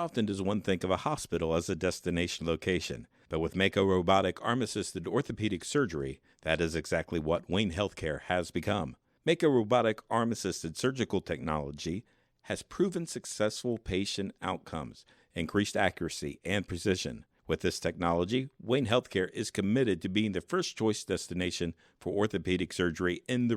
often does one think of a hospital as a destination location, but with Mako robotic arm-assisted orthopedic surgery, that is exactly what Wayne Healthcare has become. Mako robotic arm-assisted surgical technology has proven successful patient outcomes, increased accuracy, and precision. With this technology, Wayne Healthcare is committed to being the first choice destination for orthopedic surgery in the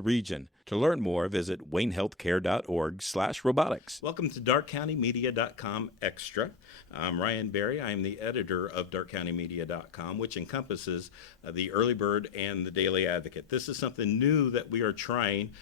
region. To learn more, visit waynehealthcare.org/robotics. Welcome to darkcountymedia.com Extra. I'm Ryan Berry. I am the editor of darkcountymedia.com, which encompasses the Early Bird and the Daily Advocate. This is something new that we are trying.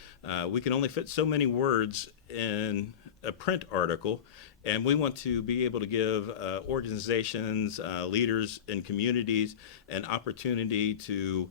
We can only fit so many words in a print article, and we want to be able to give organizations, leaders in communities an opportunity to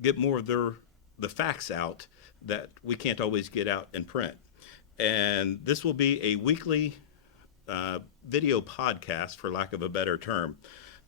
get more of the facts out that we can't always get out in print. And this will be a weekly video podcast, for lack of a better term.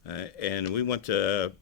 And we want to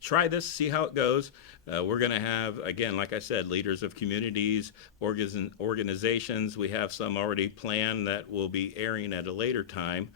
try this, see how it goes. We're going to have, again, like I said, leaders of communities, organizations. We have some already planned that will be airing at a later time.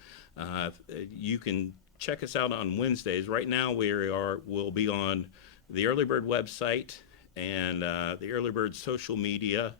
You can check us out on Wednesdays. Right now we'll be on the Early Bird website and the Early Bird social media,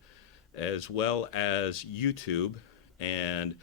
as well as YouTube. And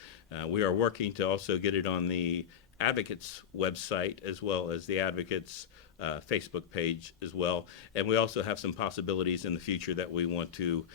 we are working to also get it on the Advocates website, as well as the Advocates Facebook page as well. And we also have some possibilities in the future that we want to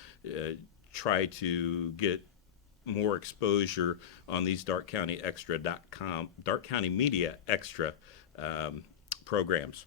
try to get more exposure on these darkcountymedia extra programs.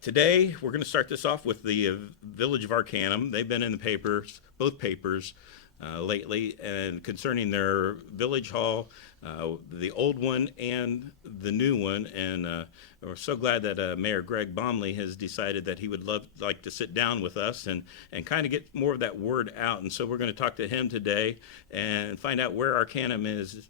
Today, we're going to start this off with the Village of Arcanum. They've been in the papers, both papers, lately, and concerning their village hall, the old one and the new one. And we're so glad that Mayor Greg Baumle has decided that he would like to sit down with us and kind of get more of that word out. And so we're going to talk to him today and find out where Arcanum is,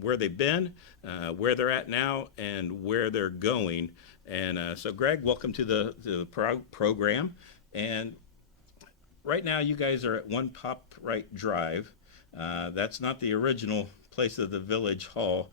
where they've been, where they're at now, and where they're going. And so, Greg, welcome to the program. And right now, you guys are at One Pop Right Drive. That's not the original place of the Village Hall.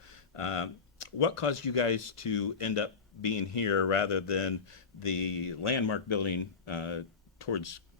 What caused you guys to end up being here rather than the landmark building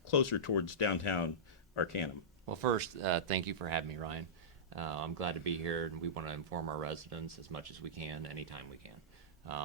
closer towards downtown Arcanum? Well, first, thank you for having me, Ryan. I'm glad to be here, and we want to inform our residents as much as we can, anytime we can.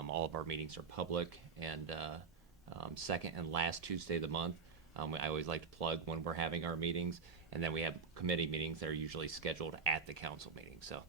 All of our meetings are public, and second and last Tuesday of the month. I always like to plug when we're having our meetings, and then we have committee meetings that are usually scheduled at the council meeting. So,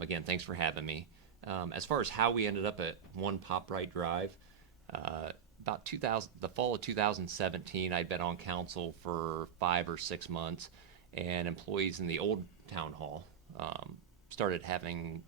again, thanks for having me. As far as how we ended up at One Pop Right Drive, about the fall of 2017, I'd been on council for 5 or 6 months, and employees in the old town hall started having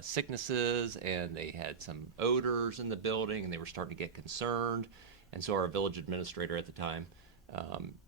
sicknesses, and they had some odors in the building, and they were starting to get concerned. And so our village administrator at the time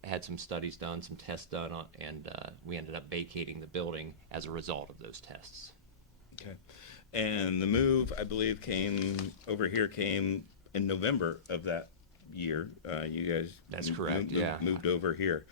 had some studies done, some tests done, and we ended up vacating the building as a result of those tests. Okay. And the move, I believe, came in November of that year. You guys That's correct, moved over here.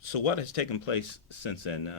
So what has taken place since then?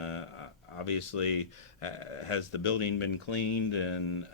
Obviously, has the building been cleaned and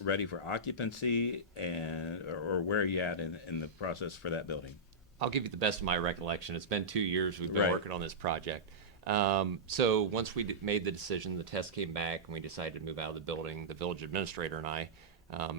ready for occupancy, or where are you at in the process for that building? I'll give you the best of my recollection. It's been 2 years we've been working on this project. So once we made the decision, the test came back, and we decided to move out of the building. The village administrator and I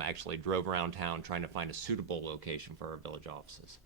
actually drove around town trying to find a suitable location for our village offices.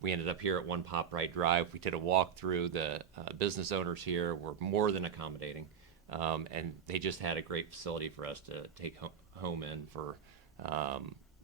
We ended up here at One Pop Right Drive. We did a walk through. The business owners here were more than accommodating, and they just had a great facility for us to take home in for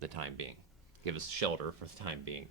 the time being, give us shelter for the time being.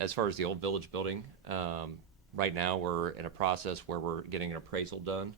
As far as the old village building, right now we're in a process where we're getting an appraisal done.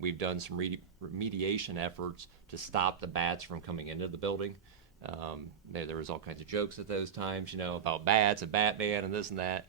We've done some remediation efforts to stop the bats from coming into the building. There was all kinds of jokes at those times, about bats and Batman and this and that,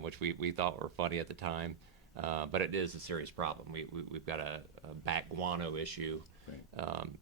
which we thought were funny at the time. But it is a serious problem. We've got a bat guano issue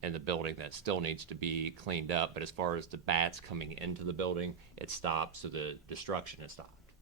in the building that still needs to be cleaned up. But as far as the bats coming into the building, it stopped, so the destruction has stopped.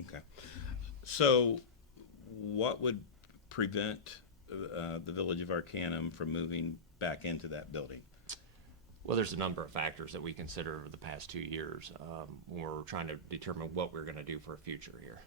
Okay. So what would prevent the village of Arcanum from moving back into that building? Well, there's a number of factors that we consider over the past 2 years when we're trying to determine what we're going to do for a future here.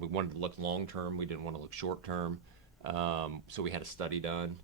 We wanted to look long term. We didn't want to look short term. So we had a study done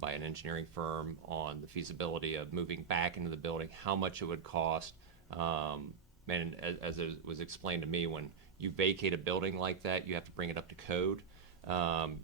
by an engineering firm on the feasibility of moving back into the building, how much it would cost. And as it was explained to me, when you vacate a building like that, you have to bring it up to code.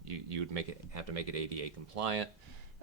You would have to make it ADA compliant.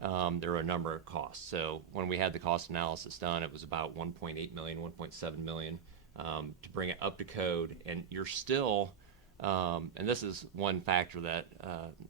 There are a number of costs. So when we had the cost analysis done, it was about 1.8 million, 1.7 million to bring it up to code. And you're still, and this is one factor that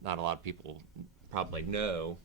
not a lot of people probably know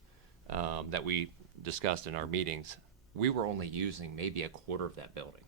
that we discussed in our meetings. We were only using maybe a quarter of that building.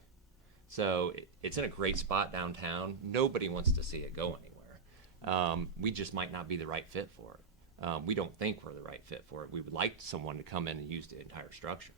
So it's in a great spot downtown. Nobody wants to see it go anywhere. We just might not be the right fit for it. We don't think we're the right fit for it. We would like someone to come in and use the entire structure,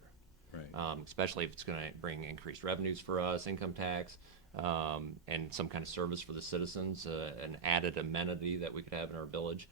Right. Especially if it's going to bring increased revenues for us, income tax, and some kind of service for the citizens, an added amenity that we could have in our village.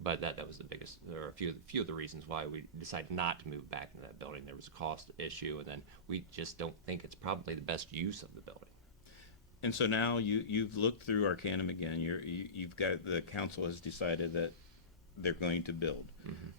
But that was the biggest. There are a few of the reasons why we decided not to move back into that building. There was a cost issue, and then we just don't think it's probably the best use of the building. And so now you've looked through Arcanum again. You've got, the council has decided that they're going to build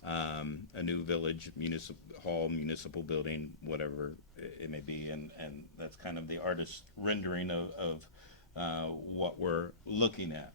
a new village municipal building, whatever it may be, and that's kind of the artist's rendering of what we're looking at.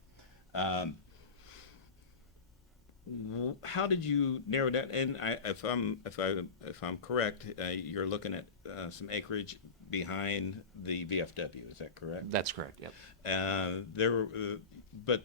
How did you narrow that? And if I'm correct, you're looking at some acreage behind the VFW. Is that correct? That's correct. Yep. But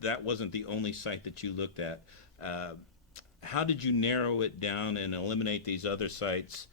that wasn't the only site that you looked at. How did you narrow it down and eliminate these other sites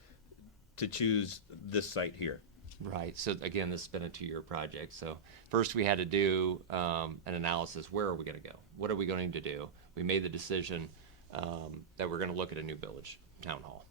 to choose this site here? Right. So again, this has been a 2-year project. So first we had to do an analysis. Where are we going to go? What are we going to do? We made the decision that we're going to look at a new village town hall.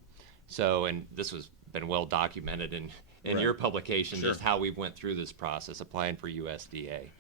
So, and this was been well documented in Right. your publication, Sure. just how we went through this process, applying for USDA.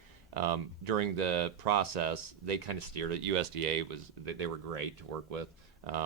During the process, they kind of steered it. USDA they were great to work with.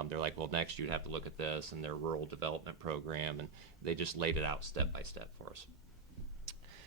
They're like, well, next you'd have to look at this and their rural development program, and they just laid it out step by step for us.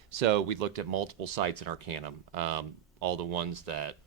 So we looked at multiple sites in Arcanum, all the ones that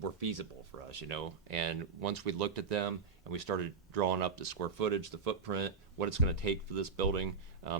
were feasible for us, and once we looked at them and we started drawing up the square footage, the footprint, what it's going to take for this building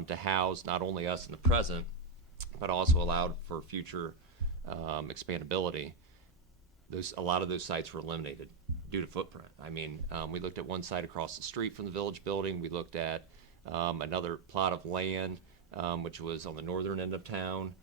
to house not only us in the present, but also allowed for future expandability, a lot of those sites were eliminated due to footprint. I mean, we looked at one site across the street from the village building. We looked at another plot of land, which was on the northern end of town,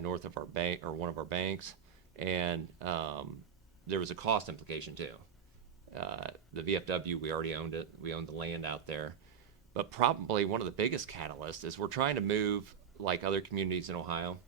north of our bank, or one of our banks, and there was a cost implication too. The VFW, we already owned it. We owned the land out there. But probably one of the biggest catalysts is we're trying to move, like other communities in Ohio,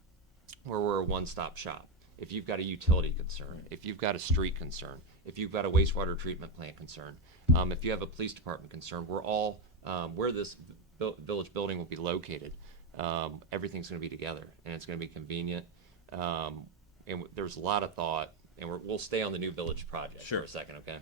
where we're a one-stop shop. If you've got a utility concern, if you've got a street concern, if you've got a wastewater treatment plant concern, if you have a police department concern, we're all, where this village building will be located, everything's going to be together, and it's going to be convenient. And there's a lot of thought, and we'll stay on the new village project Sure. for a second, okay?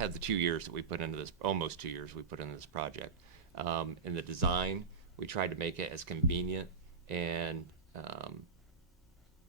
Of the 2 years that we put into this, almost 2 years we put into this project. In the design, we tried to make it as convenient and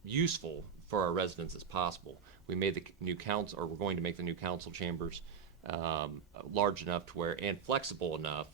useful for our residents as possible. We made the new council, or we're going to make the new council chambers large enough to where, and flexible enough,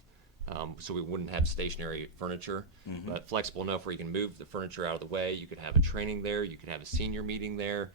so we wouldn't have stationary furniture, but flexible enough where you can move the furniture out of the way. You could have a training there, you could have a senior meeting there,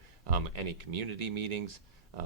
any community meetings.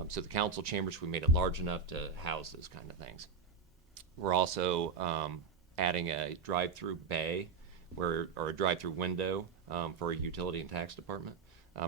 So the council chambers, we made it large enough to house those kind of things. We're also adding a drive-through bay, or a drive-through window for a utility and tax department.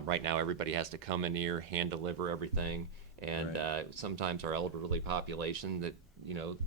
Right now, everybody has to come in here, hand deliver everything, and Right. Sometimes our elderly population that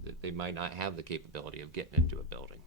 that they might not have the capability of getting into a building,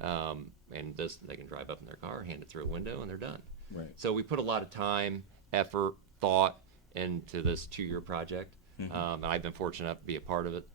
and they can drive up in their car, hand it through a window, and they're done. Right. So we put a lot of time, effort, thought into this 2-year project. And I've been fortunate enough to be a part of it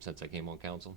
since I came on council,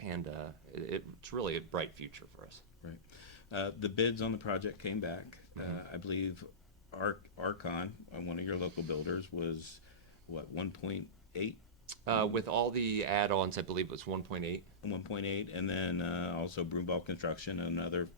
and it's really a bright future for us. Right. The bids on the project came back. I believe Arcon, one of your local builders, was what, 1.8? With all the add-ons, I believe it was 1.8. 1.8, and then also Broomball Construction, another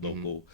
local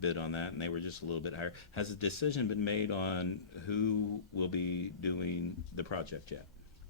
bid on that, and they were just a little bit higher. Has a decision been made on who will be doing the project yet?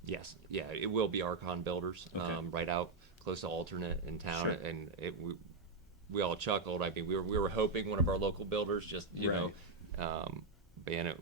Yes, yeah, it will be Archon Builders, Okay. right out close to Alternate in town, Sure. and we all chuckled. I mean, we were hoping one of our local builders, just but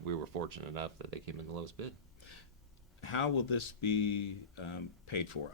we were fortunate enough that they came in the lowest bid. How will this be paid for?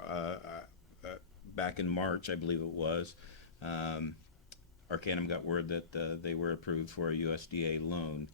Back in March, I believe it was, Arcanum got word that they were approved for a USDA loan.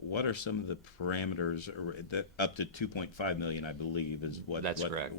What are some of the parameters, that up to 2.5 million, I believe, is what? That's correct.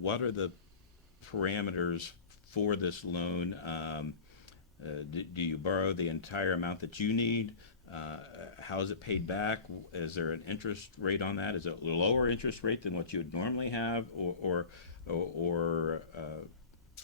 What are the parameters for this loan? Do you borrow the entire amount that you need? How is it paid back? Is there an interest rate on that? Is it a lower interest rate than what you would normally have, or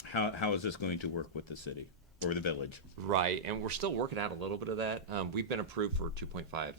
how is this going to work with the city or the village? Right, and we're still working out a little bit of that. We've been approved for 2.5,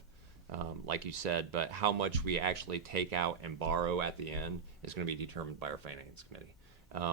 like you said, but how much we actually take out and borrow at the end is going to be determined by our finance committee.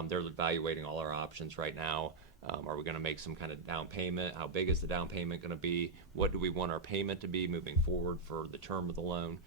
They're evaluating all our options right now. Are we going to make some kind of down payment? How big is the down payment going to be? What do we want our payment to be moving forward for the term of the loan?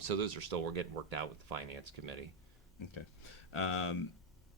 So those are still, we're getting worked out with the finance committee. Okay.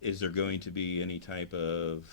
Is there going to be any type of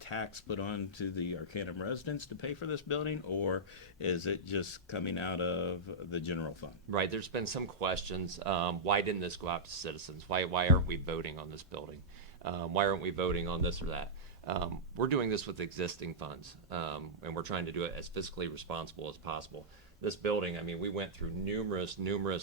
tax put on to the Arcanum residents to pay for this building, or is it just coming out of the general fund? Right, there's been some questions. Why didn't this go out to citizens? Why aren't we voting on this building? Why aren't we voting on this or that? We're doing this with existing funds, and we're trying to do it as fiscally responsible as possible. This building, I mean, we went through numerous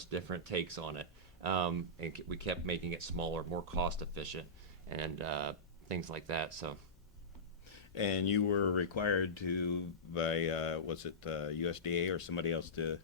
different takes on it, and we kept making it smaller, more cost efficient, and things like that. So. And you were required to, by was it USDA or somebody else, to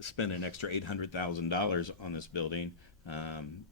spend an extra $800,000 on this building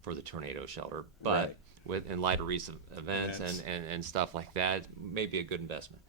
for the tornado shelter, but right. in light of recent events and stuff like that, it may be a good investment.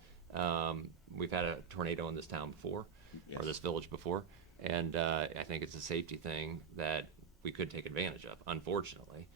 We've had a tornado in this town before, Yes. or this village before, and I think it's a safety thing that we could take advantage of. Unfortunately,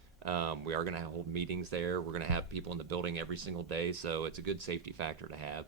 we are going to hold meetings there. We're going to have people in the building every single day, so it's a good safety factor to have.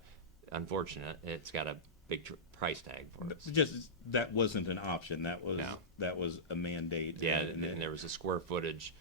Unfortunate, it's got a big price tag for us. Just that wasn't an option. That was No. that was a mandate. Yeah, and there was a square footage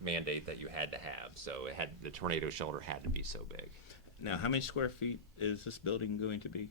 mandate that you had to have, so the tornado shelter had to be so big. Now, how many square feet is this building going to be?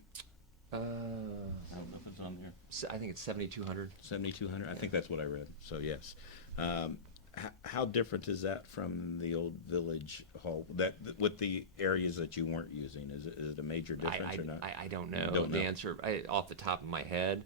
I don't know if it's on there. I think it's 7,200. 7,200. I think that's what I read. So yes. How different is that from the old village hall? That with the areas that you weren't using, is it a major difference or not? I don't know. Don't The know. answer off the top of my head.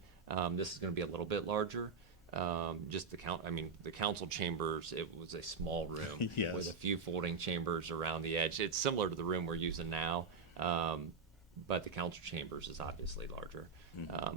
This is going to be a little bit larger. Just the council chambers. It was a small room Yes. with a few folding chambers around the edge. It's similar to the room we're using now, but the council chambers is obviously larger.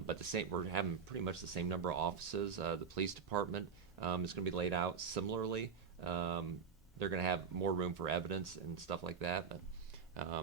But we're having pretty much the same number of offices. The police department is going to be laid out similarly. They're going to have more room for evidence and stuff like that, but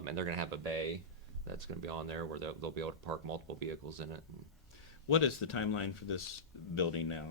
and they're going to have a bay that's going to be on there where they'll be able to park multiple vehicles in it. What is the timeline for this building now?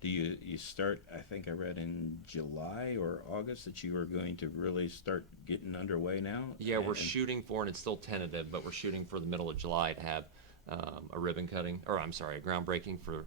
Do you start, I think I read in July or August that you are going to really start getting underway now? Yeah, we're shooting for, and it's still tentative, but we're shooting for the middle of July to have a ribbon cutting, or I'm sorry, a groundbreaking for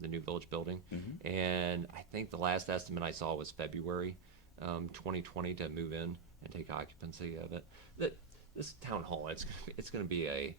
the new village building. Mm-hmm. And I think the last estimate I saw was February 2020 to move in and take occupancy of it. This town hall, it's going to be a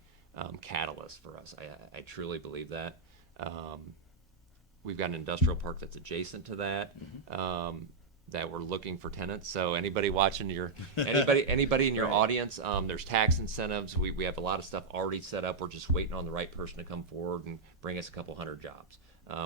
catalyst for us. I truly believe that. We've got an industrial park that's adjacent to that. That we're looking for tenants. So anybody watching anybody in your audience, there's tax incentives. We have a lot of stuff already set up. We're just waiting on the right person to come forward and bring us a couple hundred jobs.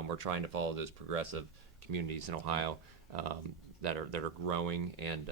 We're trying to follow those progressive communities in Ohio that are growing. And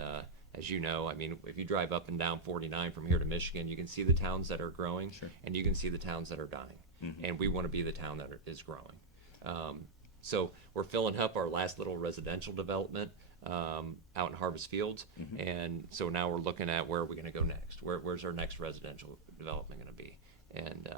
as you know, I mean, if you drive up and down 49 from here to Michigan, you can see the towns that are growing, Sure. and you can see the towns that are dying. And we want to be the town that is growing. So we're filling up our last little residential development out in Harvest Fields, and so now we're looking at where are we going to go next? Where's our next residential development going to be? And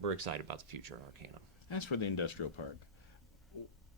we're excited about the future of Arcanum. As for the industrial park,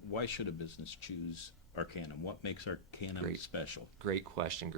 why should a business choose Arcanum? What makes Arcanum special? Great question.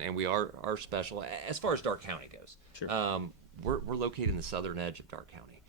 And we are special as far as Darke County goes. Sure. We're located in the southern edge of Darke County.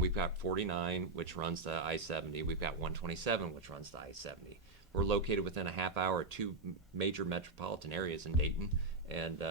We've got 49, which runs to I-70. We've got 127, which runs to I-70. We're located within a half hour of two major metropolitan areas in Dayton and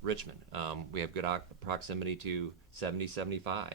Richmond. We have good proximity to 70, 75.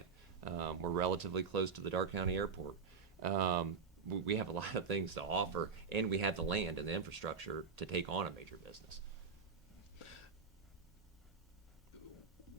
We're relatively close to the Darke County Airport. We have a lot of things to offer, and we have the land and the infrastructure to take on a major business.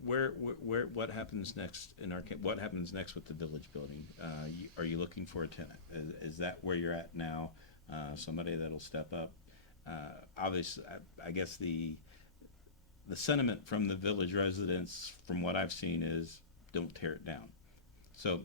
What happens next in what happens next with the Village Building? Are you looking for a tenant? Is that where you're at now? Somebody that'll step up? Obviously, I guess the sentiment from the village residents, from what I've seen, is don't tear it down. So,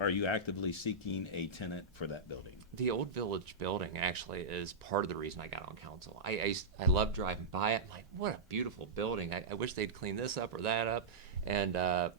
are you actively seeking a tenant for that building? The old Village Building actually is part of the reason I got on council. I love driving by it. I'm like, what a beautiful building. I wish they'd clean this up or that up. And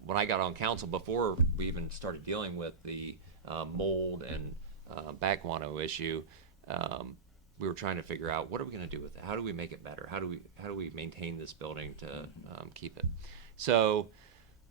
when I got on council, before we even started dealing with the mold and back guano issue, we were trying to figure out what are we going to do with it? How do we make it better? How do we maintain this building to keep it? So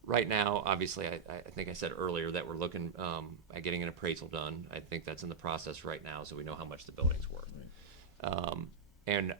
right now, obviously, I think I said earlier that we're looking at getting an appraisal done. I think that's in the process right now, so we know how much the building's worth. Right. And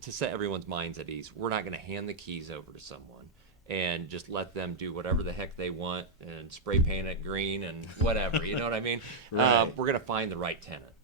to set everyone's minds at ease, we're not going to hand the keys over to someone and just let them do whatever the heck they want and spray paint it green and whatever. You know what I mean? Right. We're going to find the right tenant,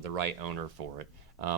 the right owner for it.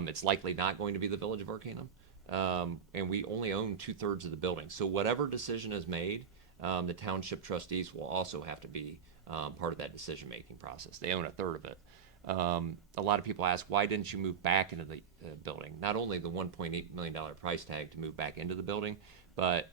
It's likely not going to be the Village of Arcanum, and we only own 2/3 of the building. So whatever decision is made, the township trustees will also have to be part of that decision-making process. They own 1/3 of it. A lot of people ask, why didn't you move back into the building? Not only the $1.8 million price tag to move back into the building, but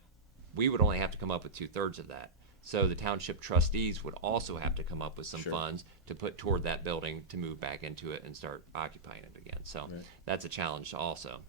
we would only have to come up with 2/3 of that. So the township trustees would also have to come up with some Sure. funds to put toward that building to move back into it and start occupying it again. So Right. that's a challenge also.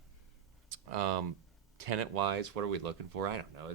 Tenant-wise, what are we looking for? I don't know.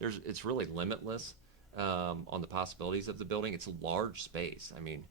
It's really limitless on the possibilities of the building. It's a large space. I mean,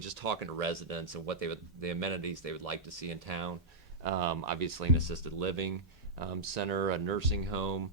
just talking to residents and what the amenities they would like to see in town. Obviously, an assisted living center, a nursing home,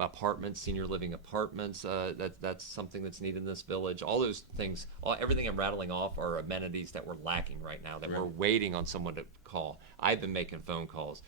apartments, senior living apartments. That's something that's needed in this village. All those things, everything I'm rattling off are amenities that we're lacking right now. That Right. we're waiting on someone to call. I've been making phone calls,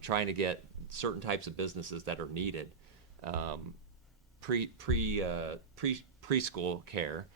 trying to get certain types of businesses that are needed. Preschool care.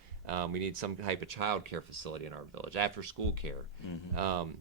We need some type of child care facility in our village. After school care. Mm-hmm.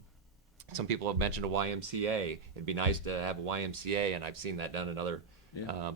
Some people have mentioned a YMCA. It'd be nice to have a YMCA, and I've seen that done in other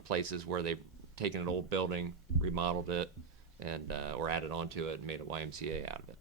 places where they've taken an old building, remodeled it, and or added onto it and made a YMCA out of it.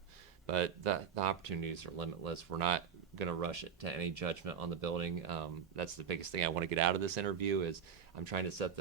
But the opportunities are limitless. We're not going to rush it to any judgment on the building. That's the biggest thing I want to get out of this interview is I'm trying to set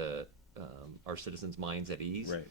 our citizens' minds at ease. Right.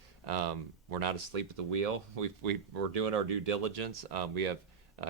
We're not asleep at the wheel. We're doing our due diligence. We have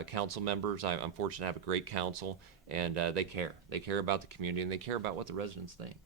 council members. I'm fortunate to have a great council, and they care. They care about the community, and they care about what the residents think,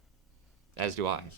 as do I.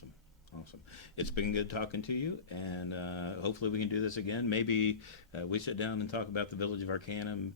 Awesome. It's been good talking to you, and hopefully we can do this again. Maybe we sit down and talk about the Village of Arcanum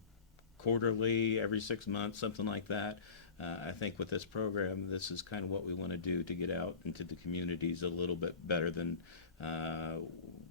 quarterly, every 6 months, something like that. I think with this program, this is kind of what we want to do to get out into the communities a little bit better than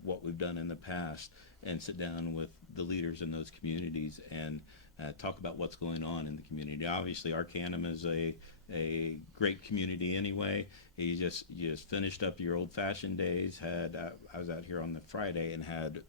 what we've done in the past, and sit down with the leaders in those communities and talk about what's going on in the community. Obviously, Arcanum is a great community anyway. You just finished up your old-fashioned days. I was out here on the Friday and had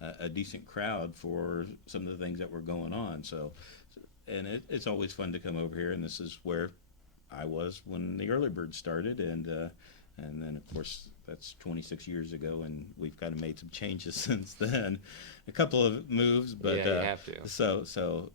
a decent crowd for some of the things that were going on. So, and it's always fun to come over here, and this is where I was when the early bird started, and then of course that's 26 years ago, and we've kind of made some changes since then, a couple of moves, but Yeah, you have to. So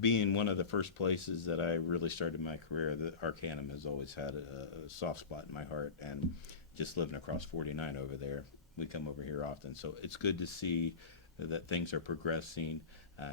being one of the first places that I really started my career, the Arcanum has always had a soft spot in my heart, and just living across 49 over there, we come over here often. So it's good to see that things are progressing.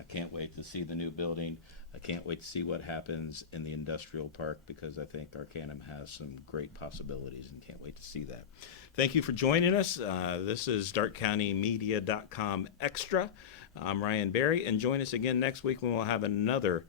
Can't wait to see the new building. I can't wait to see what happens in the industrial park, because I think Arcanum has some great possibilities, and can't wait to see that. Thank you for joining us. This is DarkCountyMedia.com Extra. I'm Ryan Berry, and join us again next week when we'll have another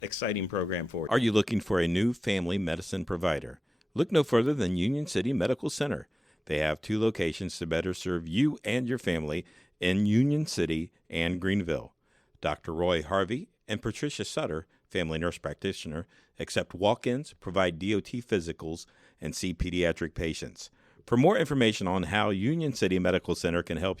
exciting program for you. Are you looking for a new family medicine provider? Look no further than Union City Medical Center. They have 2 locations to better serve you and your family in Union City and Greenville. Dr. Roy Harvey and Patricia Sutter, family nurse practitioner, accept walk-ins, provide DOT physicals, and see pediatric patients. For more information on how Union City Medical Center can help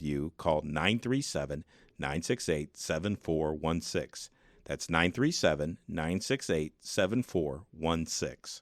you, call 937-968-7416. That's 937-968-7416.